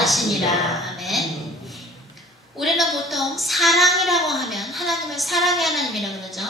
많으시니라. 아멘. 우리는 보통 사랑이라고 하면 하나님을 사랑의 하나님이라고 그러죠.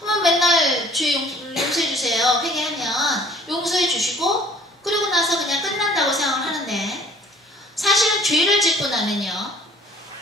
그러면 맨날 주 용서해 주세요 회개하면 용서해 주시고 그리고 나서 그냥 끝난다고 생각을 하는데, 사실은 죄를 짓고 나면요,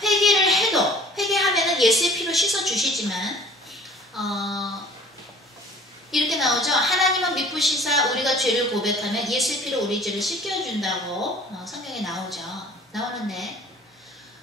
회개를 해도 회개하면은 예수의 피로 씻어 주시지만 이렇게 나오죠. 하나님은 미쁘시사 우리가 죄를 고백하면 예수의 피로 우리 죄를 씻겨준다고 성경에 나오는데,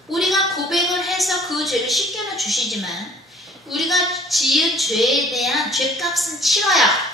우리가 고백을 해서 그 죄를 씻겨는 주시지만 우리가 지은 죄에 대한 죄값은 치러야,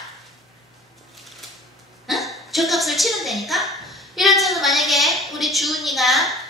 응? 죄값을 치른다니까. 이런 점은 만약에 우리 주은이가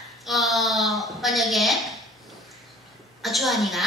주한이가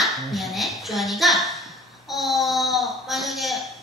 만약에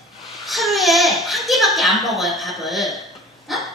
하루에 한 끼밖에 안 먹어요, 밥을. 응?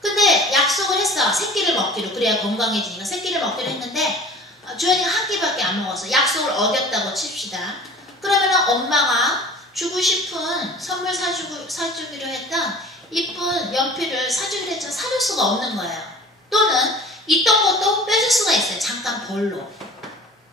근데 약속을 했어, 세 끼를 먹기로. 그래야 건강해지니까 세 끼를 먹기로 했는데 주한이가 한 끼밖에 안 먹었어. 약속을 어겼다고 칩시다. 그러면은 엄마가 주고 싶은 선물 사주기로 했던 이쁜 연필을 사주기로 했지만 사줄 수가 없는 거예요. 또는 있던 것도 뺏을 수가 있어요, 잠깐 벌로.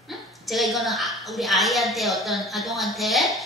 응? 제가 이거는 우리 아이한테, 어떤 아동한테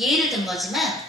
예를 든 거지만,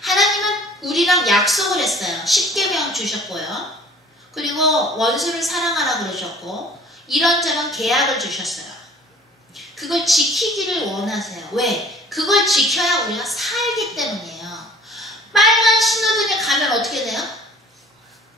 하나님은 우리랑 약속을 했어요. 십계명 주셨고요. 그리고 원수를 사랑하라 그러셨고 이런저런 계약을 주셨어요. 그걸 지키기를 원하세요. 왜? 그걸 지켜야 우리가 살기 때문이에요. 빨간 신호등에 가면 어떻게 돼요?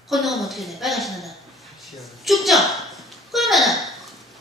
건너가면 어떻게 돼요? 빨간 신호등 죽죠? 그러면은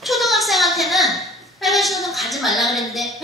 초등학생한테는 빨간 신호등 가지 말라 그랬는데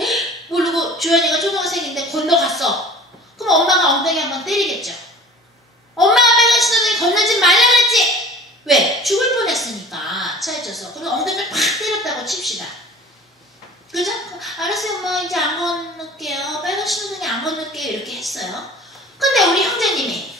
모르고 주연이가 초등학생인데 건너갔어. 그럼 엄마가 엉덩이 한번 때리겠죠. 엄마가 빨간 신호등에 건너지 말라 그랬지. 왜? 죽을 뻔했으니까 차에 쪄서. 그리고 엉덩이를 팍 때렸다고 칩시다. 그죠? 알았어요 엄마, 이제 안 건널게요. 빨간 신호등에 안 건널게요. 이렇게 했어요. 근데 우리 형제님이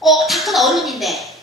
다 큰 어른인데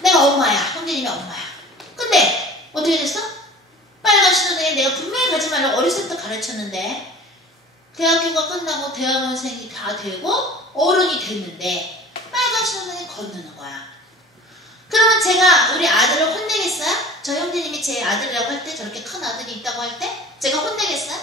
내가 엄마야, 형제님이 엄마야. 근데 어떻게 됐어? 빨간 신호등에 내가 분명히 가지 말라고 어렸을 때 가르쳤는데 대학교가 끝나고 대학원생이 다 되고 어른이 됐는데 빨간 신호등에 건너는 거야. 그러면 제가 우리 아들을 혼내겠어요? 저 형제님이 제 아들이라고 할 때, 저렇게 큰 아들이 있다고 할 때 제가 혼내겠어요?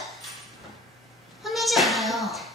혼내지 않아요.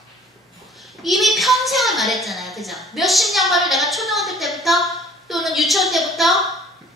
이미 평생을 말했잖아요. 그죠? 몇십 년간을 내가 초등학교 때부터 또는 유치원 때부터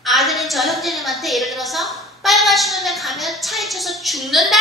아들인 저 형제님한테 예를 들어서 빨간 신호등 가면 차에 쳐서 죽는다!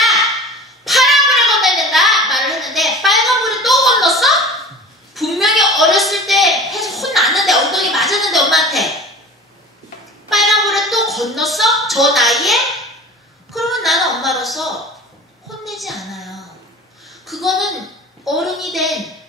파란불에 건너야 된다! 말을 했는데 빨간불에 또 건넜어? 분명히 어렸을 때 해서 혼났는데, 엉덩이 맞았는데 엄마한테 빨간불에 또 건넜어? 저 나이에? 그러면 나는 엄마로서 혼내지 않아요. 그거는 어른이 된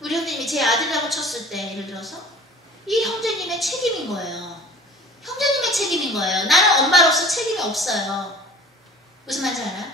우리 형제님이 제 아들이라고 쳤을 때 예를 들어서 이 형제님의 책임인 거예요. 형제님의 책임인 거예요. 나는 엄마로서 책임이 없어요. 무슨 말인지 알아요?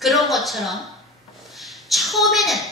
그런 것처럼 처음에는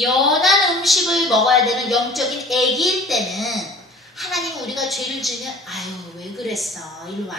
연한 음식을 먹어야 되는 영적인 애기일 때는 하나님은 우리가 죄를 지으면 아유 왜 그랬어, 이리 와,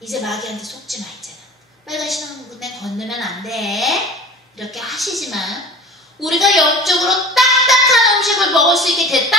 이제 마귀한테 속지 마, 이제는 빨간 신호등에 건너면 안 돼, 이렇게 하시지만 우리가 영적으로 딱딱한 음식을 먹을 수 있게 됐다.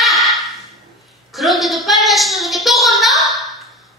그런데도 빨간 신호등에 또 건너?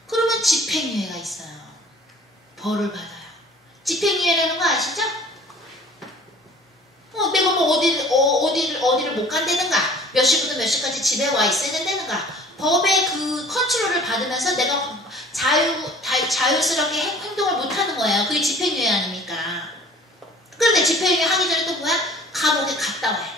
그러면 집행유예가 있어요. 벌을 받아요. 집행유예라는 거 아시죠? 내가 뭐 어디를 못 간다든가 몇 시부터 몇 시까지 집에 와 있어야 된다든가 법의 그 컨트롤을 받으면서 내가 자유스럽게 행동을 못하는 거예요. 그게 집행유예 아닙니까? 그런데 집행유예 하기 전에 또 뭐야? 감옥에 갔다 와야 돼.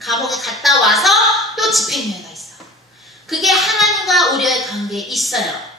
감옥에 갔다 와서 또 집행유예가 있어. 그게 하나님과 우리의 관계에 있어요.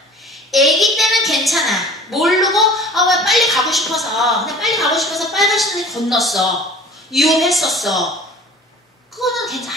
애기 때는 괜찮아. 모르고 빨리 가고 싶어서 그냥 빨리 가고 싶어서 빨간 신호등에 건넜어. 위험했었어. 그거는 괜찮아.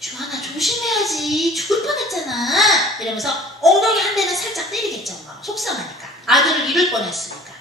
주한아 조심해야지, 죽을 뻔했잖아 이러면서 엉덩이 한 대는 살짝 때리겠죠. 엄마가 속상하니까, 아들을 잃을 뻔했으니까.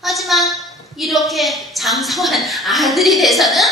하지만 이렇게 장성한 아들이 돼서는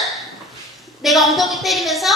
내가 엉덩이 때리면서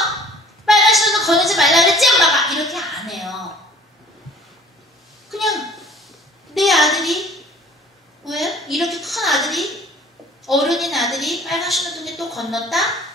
빨간 신호등 건너지 말라 그랬지 엄마가, 이렇게 안 해요. 그냥 내 아들이, 왜? 이렇게 큰 아들이, 어른인 아들이 빨간 신호등에 또 건넜다?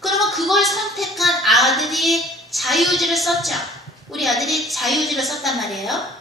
그러면 그걸 선택한 아들이 자유의지를 썼죠. 우리 아들이 자유의지를 썼단 말이에요.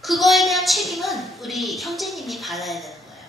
그거에 대한 책임은 우리 형제님이 받아야 되는 거예요.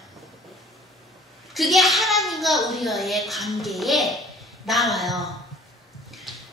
그게 하나님과 우리와의 관계에 나와요.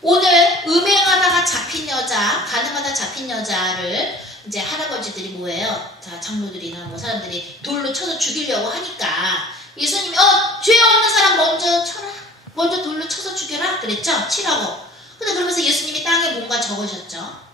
오늘 음행하다가 잡힌 여자, 가늠하다 잡힌 여자를 이제 할아버지들이 뭐예요? 자, 장로들이나 뭐 사람들이 돌로 쳐서 죽이려고 하니까 예수님이 죄 없는 사람 먼저 쳐라. 먼저 돌로 쳐서 죽여라. 그랬죠? 치라고. 근데 그러면서 예수님이 땅에 뭔가 적으셨죠?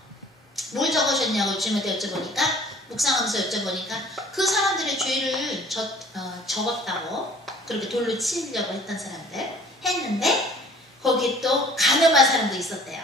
뭘 적으셨냐고 주님한테 여쭤보니까, 묵상하면서 여쭤보니까 그 사람들의 죄를 적었다고, 그렇게 돌로 치려고 했던 사람들 했는데 거기에 또 가늠한 사람도 있었대요.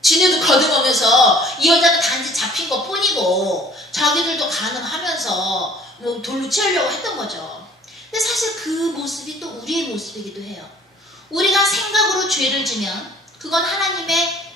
지네도 거듭하면서 이 여자는 단지 잡힌 것 뿐이고 자기들도 가늠하면서 뭐 돌로 치려고 했던 거죠. 근데 사실 그 모습이 또 우리의 모습이기도 해요. 우리가 생각으로 죄를 지면 그건 하나님의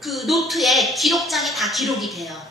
그 노트에 기록장에 다 기록이 돼요.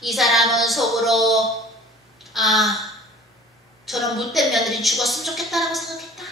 이 사람은 속으로 저런 못된 며느리 죽었으면 좋겠다라고 생각했다.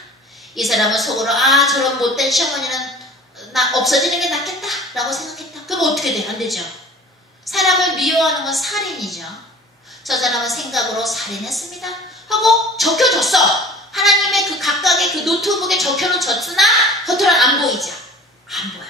이 사람은 속으로 저런 못된 시어머니는 없어지는 게 낫겠다라고 생각했다. 그럼 어떻게 돼? 안 되죠. 사람을 미워하는 건 살인이죠. 저 사람은 생각으로 살인했습니다 하고 적혀줬어. 하나님의 그 각각의 그 노트북에 적혀놓으셨으나 겉으로는 안 보이죠. 안 보여.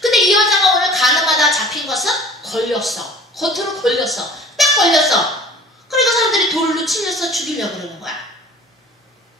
근데 이 여자가 오늘 가늠하다 잡힌 것은 걸렸어. 겉으로 걸렸어. 딱 걸렸어. 그러니까 사람들이 돌로 치려서 죽이려고 그러는 거야.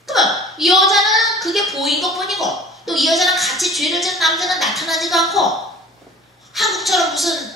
그러면 이 여자는 그게 보인 것 뿐이고, 또 이 여자랑 같이 죄를 지은 남자는 나타나지도 않고, 한국처럼 무슨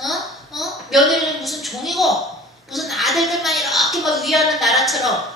며느리는 무슨 종이고 무슨 아들들만 이렇게 막 위하는 나라처럼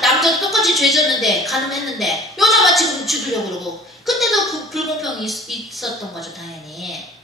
남자도 똑같이 죄 졌는데 가늠했는데 여자만 지금 죽이려고 그러고, 그때도 그 불공평이 있었던 거죠, 당연히.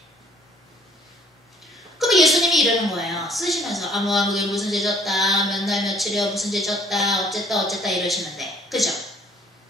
그럼 예수님이 이러는 거예요. 쓰시면서 아무게 무슨 죄 졌다, 몇 날 며칠이요 무슨 죄 졌다, 어쨌다 이러시는데, 그죠?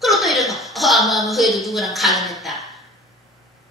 그리고 또 이러는 거, 아무 그래도 누구랑 가늠했다.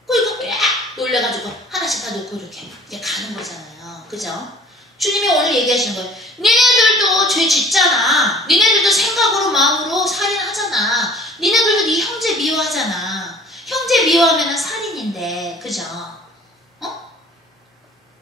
그러니까 놀래가지고 하나씩 다 놓고 이렇게 가는 거잖아요. 그죠? 주님이 오늘 얘기하시는 거예요. 니네들도 죄 짓잖아. 니네들도 생각으로 마음으로 살인하잖아. 니네들도 네 형제 미워하잖아. 형제 미워하면 살인인데, 그죠?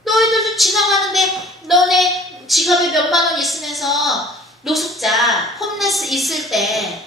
너희들도 지나가는데 너네 지갑에 몇만 원 있으면서 노숙자, 홈레스 있을 때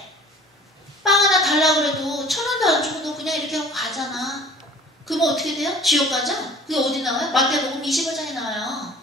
빵 하나 달라고 그래도 1,000원도 안 주고 너 그냥 이렇게 하고 가잖아. 그러면 어떻게 돼요? 지옥 가죠? 그게 어디 나와요? 마태복음 25장에 나와요.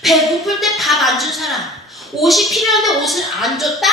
배고플 때 밥 안 준 사람, 옷이 필요한데 옷을 안 줬다?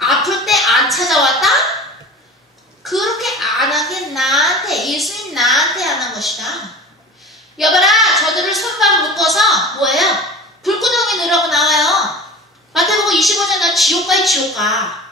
아플 때 안 찾아왔다? 그렇게 안 하긴 나한테, 예수님 나한테 안 한 것이다. 여봐라, 저들을 손만 묶어서 뭐예요? 불구덩이에 넣으라고 나와요. 마태복음 25장에 나와. 지옥가에 지옥가.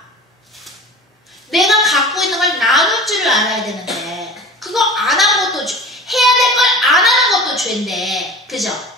내가 갖고 있는 걸 나눌 줄을 알아야 되는데 그거 안 한 것도 해야 될 걸 안 하는 것도 죄인데, 그죠?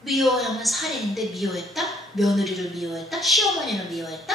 미워하면 살인인데 미워했다? 며느리를 미워했다? 시어머니를 미워했다?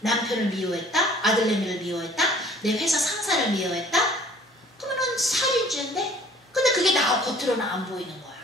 남편을 미워했다? 아들내미를 미워했다? 내 회사 상사를 미워했다? 그러면은 살인죄인데? 근데 그게 겉으로는 안 보이는 거야.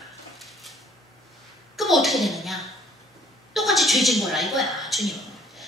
그럼 어떻게 되느냐? 똑같이 죄진 거라 이거야, 주님은.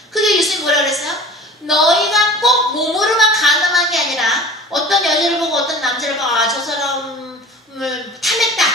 그게 예수님 뭐라 그랬어요? 너희가 꼭 몸으로만 가늠한 게 아니라 어떤 여자를 보고 어떤 남자를 보고 저 사람을 탐했다.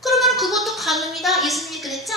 그러면 그것도 가늠이다. 예수님이 그랬죠?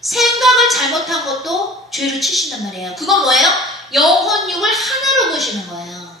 생각을 잘못한 것도 죄를 치신단 말이에요. 그건 뭐예요? 영혼육을 하나로 보시는 거예요.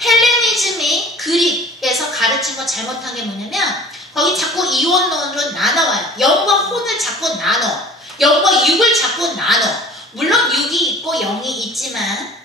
헬레니즘이 그릭에서 가르친 거 잘못한 게 뭐냐면 거기 자꾸 이원론으로 나눠와요. 영과 혼을 자꾸 나눠. 영과 육을 자꾸 나눠. 물론 육이 있고 영이 있지만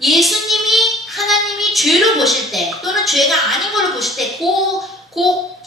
예수님이 하나님이 죄로 보실 때 또는 죄가 아닌 걸로 보실 때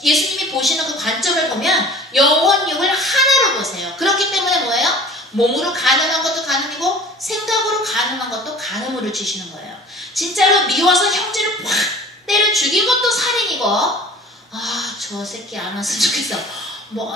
예수님이 보시는 그 관점을 보면 영혼 육을 하나로 보세요. 그렇기 때문에 뭐예요? 몸으로 가늠한 것도 가늠이고 생각으로 가늠한 것도 가늠으로 주시는 거예요. 진짜로 미워서 형제를 확 때려 죽인 것도 살인이고, 저 새끼 안 왔으면 좋겠어.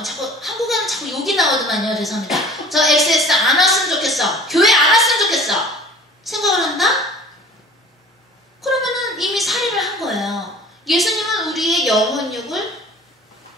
자꾸 한국에는 자꾸 욕이 나오더만요. 죄송합니다. 저 XS 안 왔으면 좋겠어. 교회 안 왔으면 좋겠어. 생각을 한다? 그러면은 이미 살인을 한 거예요. 예수님은 우리의 영혼육을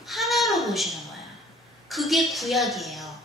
하나로 보시는 거예요. 그게 구약이에요.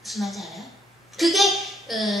무슨 말인지 알아요? 그게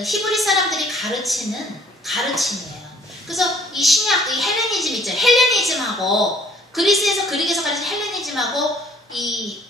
히브리 사람들이 가르치는 가르침이에요. 그래서 이 신약, 이 헬레니즘 있죠. 헬레니즘하고 그리스에서 그릭에서 가르친 헬레니즘하고 이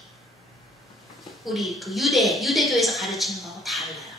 우리 그 유대교에서 가르치는 거하고 달라요.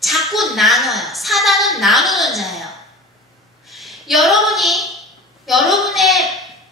자꾸 나눠요. 사단은 나누는 자예요. 여러분의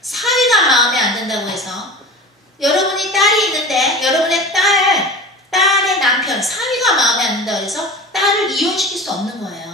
사위가 마음에 안 든다고 해서 여러분이 딸이 있는데 여러분의 딸의 남편, 사위가 마음에 안 든다고 해서 딸을 이혼시킬 수 없는 거예요.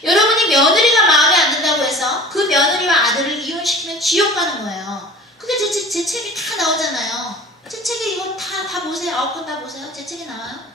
여러분이 며느리가 마음에 안 든다고 해서 그 며느리와 아들을 이혼시키면 지옥 가는 거예요. 그게 제 책에 다 나오잖아요. 제 책에 이거 다 보세요. 9권 다 보세요. 제 책에 나와요.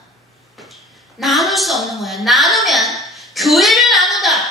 나눌 수 없는 거예요. 나누면 교회를 나누다,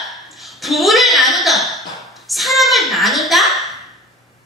부부를 나누다, 사람을 나눈다?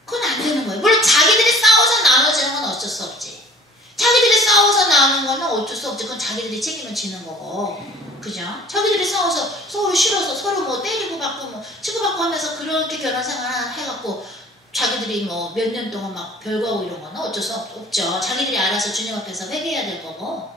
그건 안 되는 거예요. 물론 자기들이 싸워서 나눠지는 건 어쩔 수 없지. 자기들이 싸워서 나누는 건 어쩔 수 없지. 그건 자기들이 책임을 지는 거고. 그죠? 자기들이 싸워서 서로 싫어서 서로 뭐 때리고 받고 뭐 치고받고 하면서 그렇게 결혼 생활 해갖고 자기들이 뭐 몇 년 동안 막 별거하고 이런 거는 어쩔 수 없죠. 자기들이 알아서 주님 앞에서 회개해야 될 거고.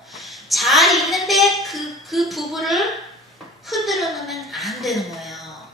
잘 있는데 그 부부를 흔들어 놓으면 안 되는 거예요.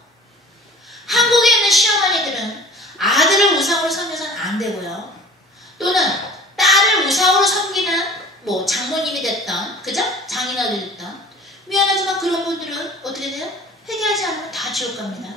한국에 있는 시어머니들은 아들을 우상으로 섬겨서는 안 되고요. 또는 딸을 우상으로 섬기는 뭐 장모님이 됐던, 그죠? 장인어른이 됐던. 미안하지만 그런 분들은 어떻게 돼요? 회개하지 않으면 다 지옥 갑니다.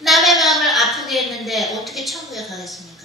남의 마음을 아프게 했는데 어떻게 천국에 가겠습니까?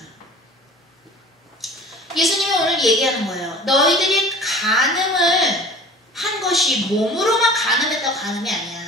예수님이 오늘 얘기하는 거예요. 너희들이 간음을 한 것이 몸으로만 간음했다고 간음이 아니야.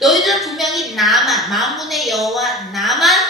너희들은 분명히 나만, 만군의 여호와 나만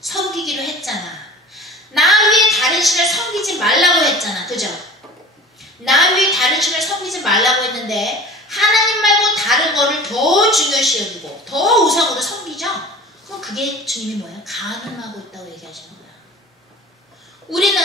섬기기로 했잖아. 나 위에 다른 신을 섬기지 말라고 했잖아. 그죠? 나 위에 다른 신을 섬기지 말라고 했는데 하나님 말고 다른 거를 더 중요시 여기고 더 우상으로 섬기죠? 그럼 그게 주님이 뭐예요? 간음하고 있다고 얘기하시는 거예요. 우리는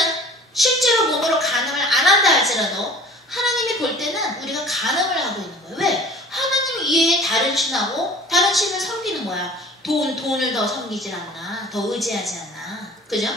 실제로 몸으로 간음을 안 한다 할지라도 하나님이 볼 때는 우리가 간음을 하고 있는 거예요. 왜? 하나님 이외에 다른 신하고 다른 신을 섬기는 거야. 돈을 더 섬기질 않나, 더 의지하지 않나, 그죠?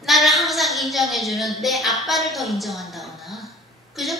나를 항상 인정해주는 내 아빠를 더 인정한다거나, 그죠?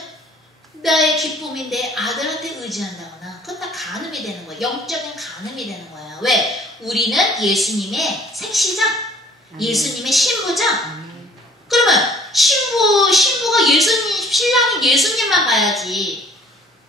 나의 기쁨이 내 아들한테 의지한다거나, 그건 다 간음이 되는 거예요. 영적인 간음이 되는 거예요. 왜? 우리는 예수님의 색시죠? 예수님의 신부죠? 그러면 신부가 신랑이 예수님만 봐야지.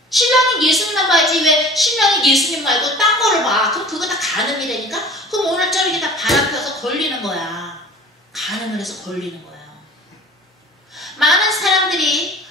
신랑이 예수님만 봐야지. 왜 신랑이 예수님 말고 딴 거를 봐? 그럼 그거 다 간음이 되니까? 그럼 오늘 저렇게 다 바람펴서 걸리는 거야. 간음을 해서 걸리는 거예요. 많은 사람들이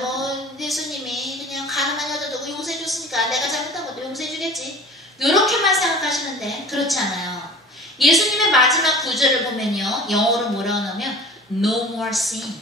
뭐 예수님이 그냥 가늠한 여자도 용서해 줬으니까 내가 잘못한 것도 용서해 주겠지. 이렇게만 생각하시는데 그렇지 않아요. 예수님의 마지막 구절을 보면요. 영어로 뭐라고 하냐면 No more sin.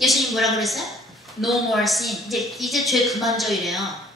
예수님 뭐라고 그랬어요? No more sin. 이제 죄 그만 져 이래요.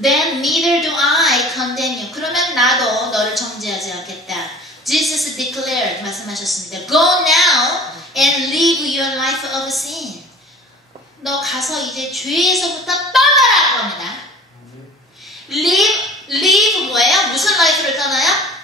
Then neither do I condemn you. 그러면 나도 너를 정죄하지 않겠다. Jesus declared, 말씀하셨습니다. Go now and live your life of sin. 너 가서 이제 죄에서부터 떠나라 그럽니다. Live 뭐예요? 무슨 life를 떠나요?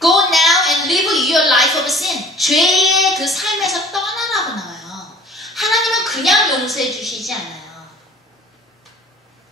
Go now and live your life of sin. 죄의 그 삶에서 떠나라고 나와요. 하나님은 그냥 용서해 주시지 않아요.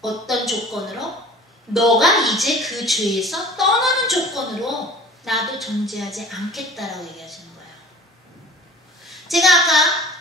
어떤 조건으로? 너가 이제 그 죄에서 떠나는 조건으로 나도 정죄하지 않겠다라고 얘기하시는 거예요. 제가 아까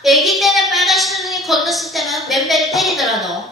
아기 때는 빨간 신호등이 건넜을 때는 맨매를 때리더라도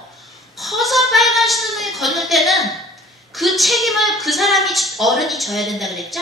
커서 빨간 신호등이 건널 때는 그 책임을 그 사람이 어른이 져야 된다 그랬죠?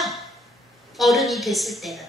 어른이 됐을 때는.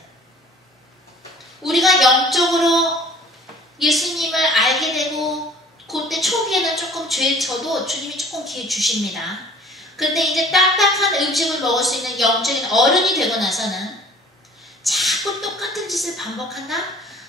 우리가 영적으로 예수님을 알게 되고 그때 초기에는 조금 죄 져도 주님이 조금 기회 주십니다. 그런데 이제 딱딱한 음식을 먹을 수 있는 영적인 어른이 되고 나서는 자꾸 똑같은 짓을 반복한다?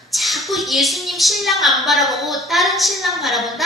자꾸 예수님 신랑 안 바라보고 다른 신랑 바라본다?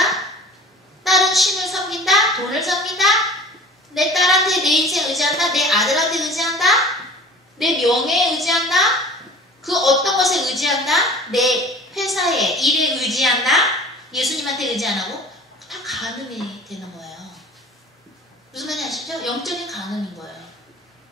다른 신을 섬긴다? 돈을 섬긴다? 내 딸한테 내 인생 의지한다? 내 아들한테 의지한다? 내 명예에 의지한다? 그 어떤 것에 의지한다? 내 회사에, 일에 의지한다? 예수님한테 의지 안 하고? 다 간음이 되는 거예요. 무슨 말인지 아시죠? 영적인 간음인 거예요.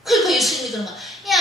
그러니까 예수님이 그런 거야. 야,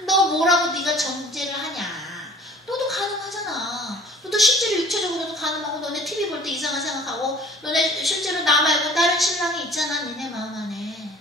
너 뭐라고 네가 정죄를 하냐? 너도 간음하잖아. 너도 실제로 육체적으로도 간음하고 너네 TV 볼 때 이상한 생각하고 너네 실제로 나 말고 다른 신랑이 있잖아 니네 마음 안에.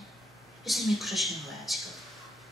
예수님이 그러시는 거야 지금.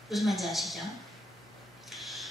무슨 말인지 아시죠?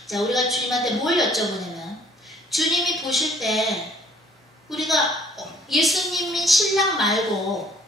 자, 우리가 주님한테 뭘 여쭤보냐면 주님이 보실 때 우리가 예수님인 신랑 말고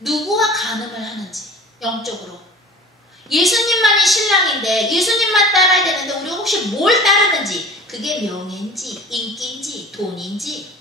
누구와 간음을 하는지 영적으로. 예수님만이 신랑인데 예수님만 따라야 되는데 우리가 혹시 뭘 따르는지, 그게 명예인지 인기인지 돈인지,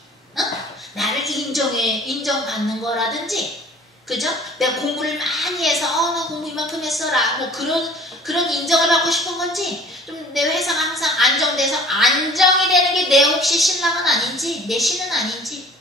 나를 인정받는 거라든지, 그죠? 내가 공부를 많이 해서 나 공부 이만큼 했어라 뭐 그런 인정을 받고 싶은 건지, 좀 내 회사가 항상 안정돼서 안정이 되는 게 내 혹시 신랑은 아닌지, 내 신은 아닌지.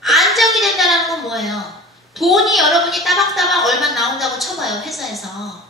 안정이 된다는 건 뭐예요? 돈이 여러분이 따박따박 얼마 나온다고 쳐봐요 회사에서.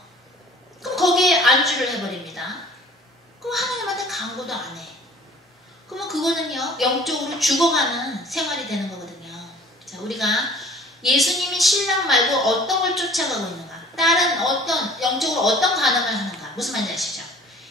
그럼 거기에 안주를 해버립니다. 그럼 하나님한테 강구도 안 해. 그러면 그거는요 영적으로 죽어가는 생활이 되는 거거든요. 자, 우리가 예수님이 신랑 말고 어떤 걸 쫓아가고 있는가, 다른 어떤 영적으로 어떤 간음을 하는가, 무슨 말인지 아시죠?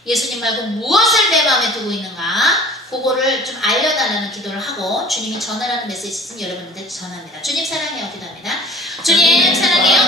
예수님 말고 무엇을 내 마음에 두고 있는가, 그거를 좀 알려달라는 기도를 하고 주님이 전하라는 메시지 있으면 여러분들한테 전합니다. 주님 사랑해요 기도합니다. 주님 사랑해요.